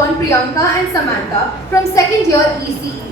upon Priyanka and Samantha from second year ECE.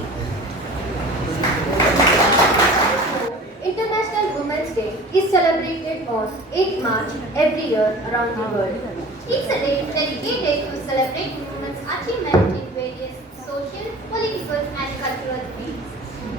International Women's Day is celebrated on 8 March every year around the world. It's a day dedicated to celebrating women's achievements in various social, political, and cultural fields.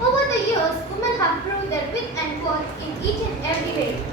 Over the years, women have proved their wit and worth in each and every way.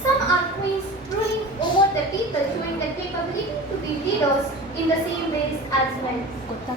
Some are queens ruling over the people, showing the capability to be leaders in the same ways as men.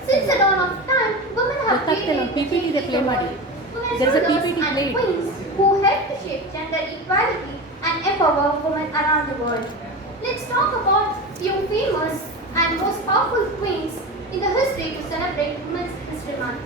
Since the dawn of time, women have created PPT they play ಮಾಡಿ. There is a PPT and played. queens who help to shape gender equality and empower women around the world. Let's talk about few famous and most powerful queens in the history to celebrate Women's History Month.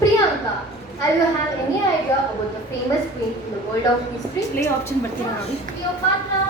Priyanka, have you have any idea about the famous queen in the world of history? Play option ಬರ್ತೀರಾ ನೋಡಿ. Cleopatra,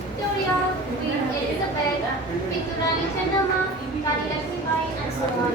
Victoria, Queen Elizabeth, Vittorani Chennamma, Rani Lakshmibai, and so on.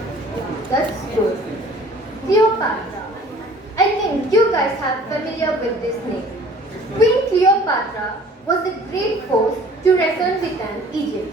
That's good. Cleopatra. I think you guys are familiar with this name. Queen Cleopatra was a great force to reckon with in Egypt.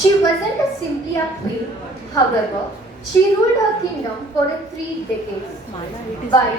She wasn't simply a queen, however, she ruled her kingdom for 3 decades. But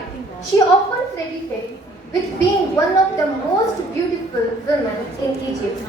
she often credited with being one of the most beautiful women in Egypt.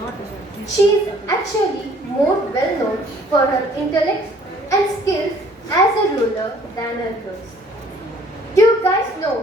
She is actually more well known for her intellect and skills as a ruler than her looks. Do you guys know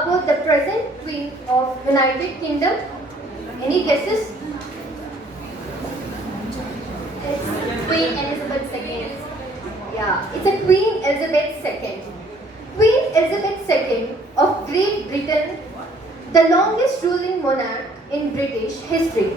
about the present Queen of United Kingdom? Any guesses? It's Queen Elizabeth II. Yeah, it's a Queen Elizabeth II. Queen Elizabeth II of Great Britain, the longest ruling monarch in British history.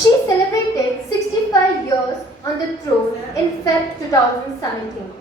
She celebrated 65 years on the throne in Feb 2017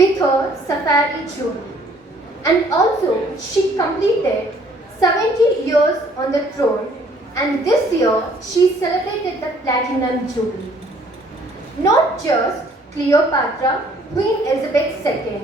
with her Safari Jubilee. And also, she completed 70 years on the throne, and this year she celebrated the Platinum Jubilee. Not just Cleopatra, Queen Elizabeth II,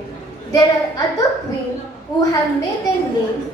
there are other queens who have made their names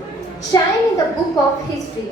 shine in the book of history,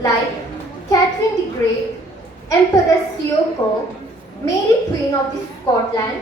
like Catherine the Great, Empress Kyoko, Mary Queen of Scotland,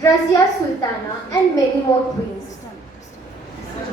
Razia Sultana, and many more queens.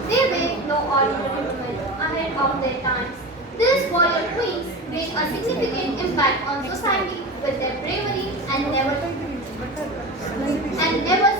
They were no ordinary women ahead of their times. These warrior queens made a significant impact on society with their bravery and never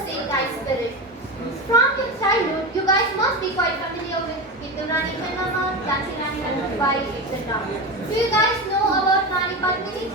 say die spirit. From your childhood, you guys must be quite familiar with Vittorani Chennamma, Jhansi Rani Lakshmibai, etc. Do you guys know about Rani Padmini?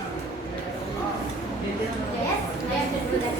Yes, I have to do that.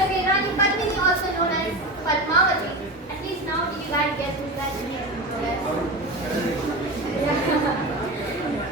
Okay, Rani Padmini, also known as Padmavati. At least now, did you guys get who that name? Yes.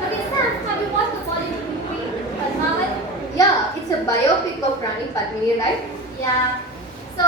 Okay, Sam, have you watched the Bollywood movie Padmavati? Yeah, it's a biopic of Rani Padmini, right? Yeah. So,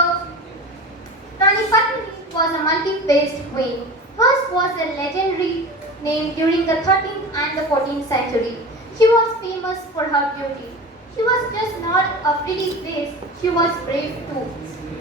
Rani Padmini was a multi-faced queen. Hers was a legendary name during the 13th and the 14th century. She was famous for her beauty. She was just not a pretty face, she was brave too.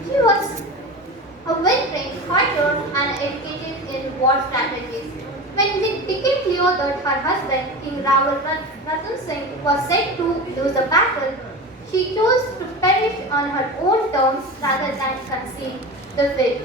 She was a well-trained fighter and educated in war strategies. When it became clear that her husband, King Rawal Ratan Singh, was set to lose the battle, she chose to perish on her own terms rather than concede the fate.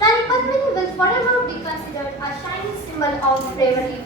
Rani Padmini will forever be considered a shining symbol of bravery.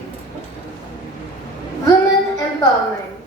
Women empowerment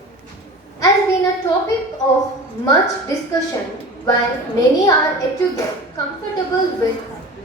has been a topic of much discussion, while many are yet to get comfortable with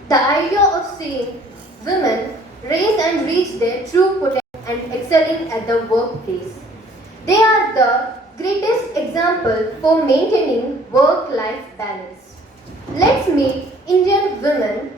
the idea of seeing women raise and reach their true potential and excelling at the workplace. They are the greatest example for maintaining work-life balance. Let's meet Indian women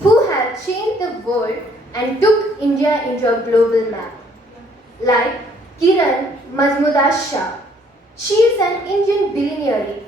who have changed the world and took India into a global map. Like Kiran Mazmudar Shah. She is an Indian billionaire,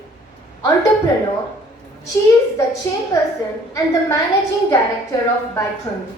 entrepreneur. She is the chairperson and the managing director of Bikram.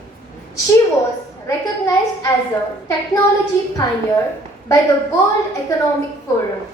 She was recognized as a technology pioneer by the World Economic Forum,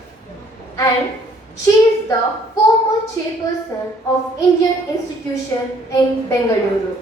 and she is the former chairperson of Indian Institution in Bangalore.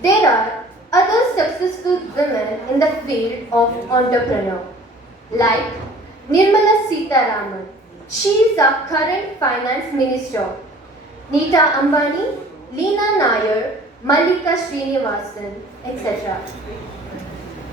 There are other successful women in the field of entrepreneur, like Nirmala Sitaraman. She is our current finance minister. Nita Ambani, Leena Nair, Mallika Srinivasan, etc.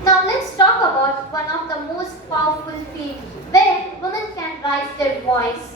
Now let's talk about one of the most powerful fields where women can raise their voice.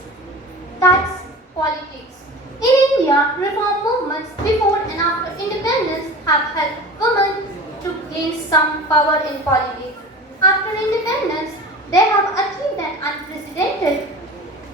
That's politics. In India, reform movements before and after independence have helped women to gain some power in politics. After independence, they have achieved an unprecedented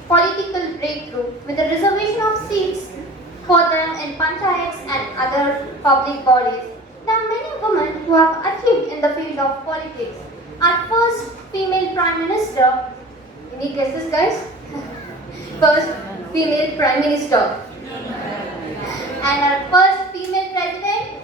political breakthrough with the reservation of seats for them in panchayats and other public bodies. There are many women who have achieved in the field of politics. Our first female prime minister, Any guesses, guys? First female prime minister. and our first female president,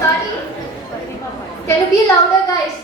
sorry, Can you be louder, guys?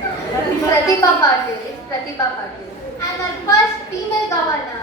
Pratibha Patil. It's Pratibha Patil. and our first female governor,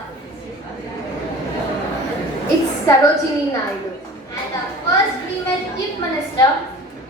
It's Sarojini Naidu. and our first female chief minister,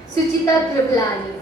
Suchita Kriplani.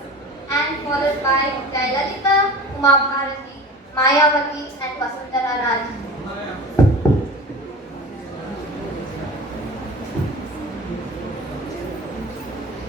and followed by Jayalalitha, Uma Bharati, Mayawati, and Vasundhara Raj.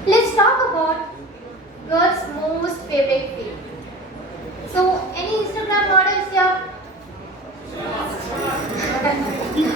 Let's talk about girls' most favorite field. So, any Instagram models here?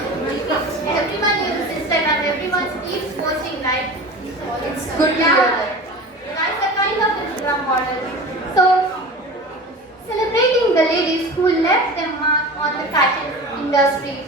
Everyone uses Instagram. Everyone keeps posting, right? It's good to hear that. That's a kind of Instagram model. So, celebrating the ladies who left their mark on the fashion industry.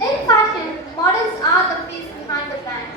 In fashion, models are the face behind the brand.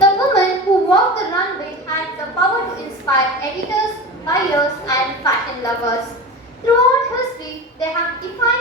The women who walk the runway had the power to inspire editors, buyers, and fashion lovers. Throughout history, they have defined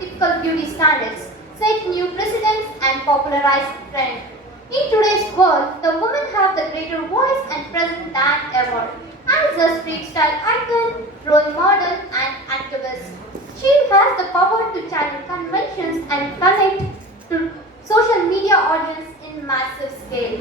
typical beauty standards, set new precedents, and popularized trends. In today's world, the women have the greater voice and presence than ever. As a street style icon, role model, and activist, she has the power to challenge conventions and connect to social media audience in massive scale.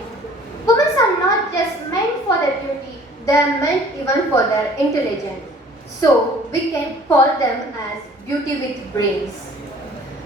Women are not just meant for their beauty. They are meant even for their intelligence. So we can call them as beauty with brains.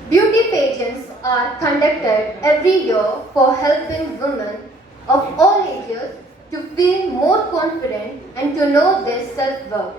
Beauty pageants are conducted every year for helping women of all ages to feel more confident and to know their self-worth.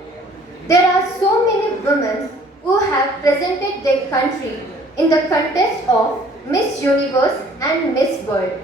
There are so many women who have presented their country in the contest of Miss Universe and Miss World.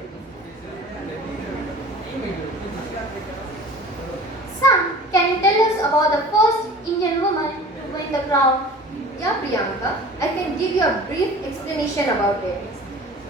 Sam, can you tell us about the first Indian woman to win the crown? Yeah, Priyanka, I can give you a brief explanation about it.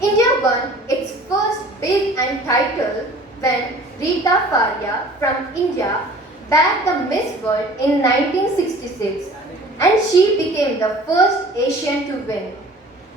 India won its first big and title when Rita Faria from India bagged the Miss World in 1966 and she became the first Asian to win.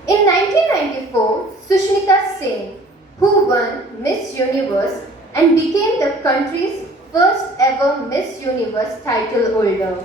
In 1994, Sushmita Sen, who won Miss Universe and became the country's first ever Miss Universe title holder.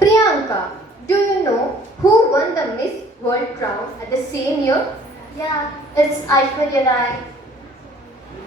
Priyanka, do you know who won the Miss World crown at the same year? Yeah, it's Aishwarya Rai.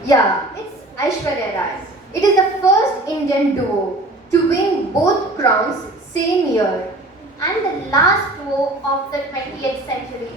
Yeah, it's Aishwarya Rai. It is the first Indian duo to win both crowns same year. And the last duo of the 20th century.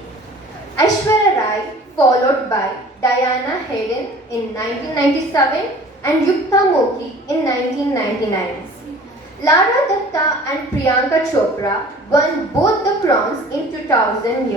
Aishwarya Rai followed by Diana Hayden in 1997 and Yukta Mokhi in 1999. Lara Datta and Priyanka Chopra won both the crowns in 2000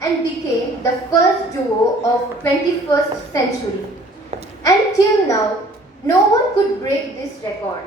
and became the first duo of 21st century. Until now, no one could break this record.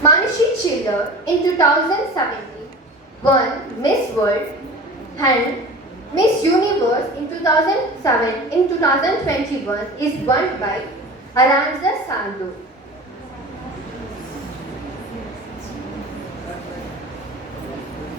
Manushi Chiller in 2017 won Miss World and Miss Universe in 2007 in 2021 is won by Aranza Sandhu.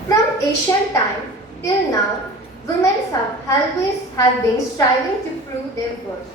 From ancient time till now, women have always been striving to prove their worth.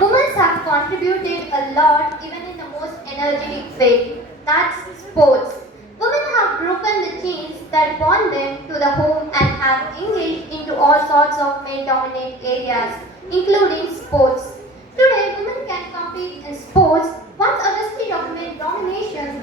Women have contributed a lot even in the most energetic field, that's sports. Women have broken the chains that bond them to the home and have engaged into all sorts of male-dominated areas, including sports. Today, women can compete in sports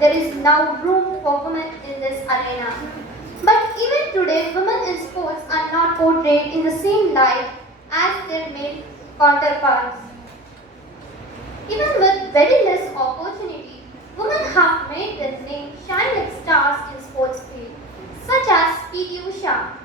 there is now room for women in this arena. But even today, women in sports are not portrayed in the same light as their male counterparts. Even with very less opportunity, women have made their name shine like stars in sports field, such as P.T. Usha,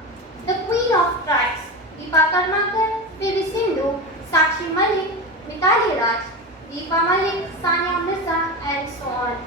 the queen of tracks, Deepa Karmakar, P.V. Sindhu, Sakshi Malik, Mithali Raj, Deepa Malik, Sania Mirza, and so on.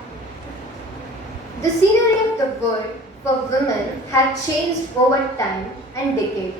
The scenery of the world for women has changed over time and decades.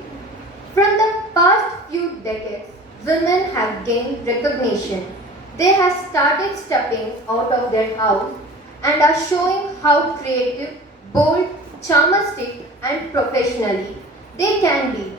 From the past few decades, women have gained recognition. They have started stepping out of their house and are showing how creative, bold, charmistic, and professionally they can be.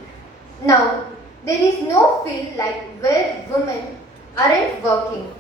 Now, there is no field like where women aren't working,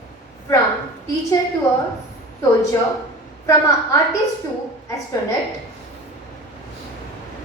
from teacher to a soldier, from an artist to astronaut,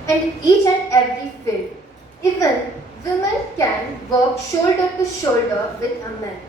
and each and every field. Even women can work shoulder to shoulder with a man.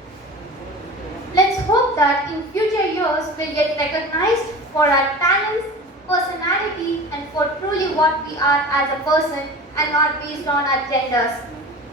Let's hope that in future years we'll get recognized for our talents, personality, and for truly what we are as a person and not based on our genders.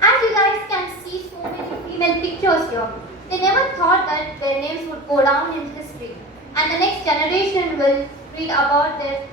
As you guys can see so many female pictures here, they never thought that their names would go down in history and the next generation will read about their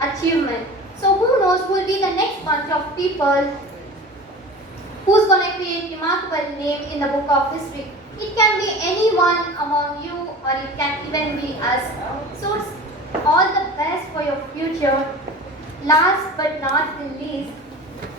achievement. So who knows who will be the next bunch of people who's going to create remarkable name in the book of history. It can be anyone among you or it can even be us. So it's all the best for your future. Last but not the least,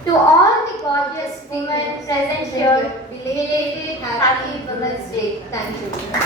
to all the gorgeous women present here, belated Happy Women's Day. Thank you.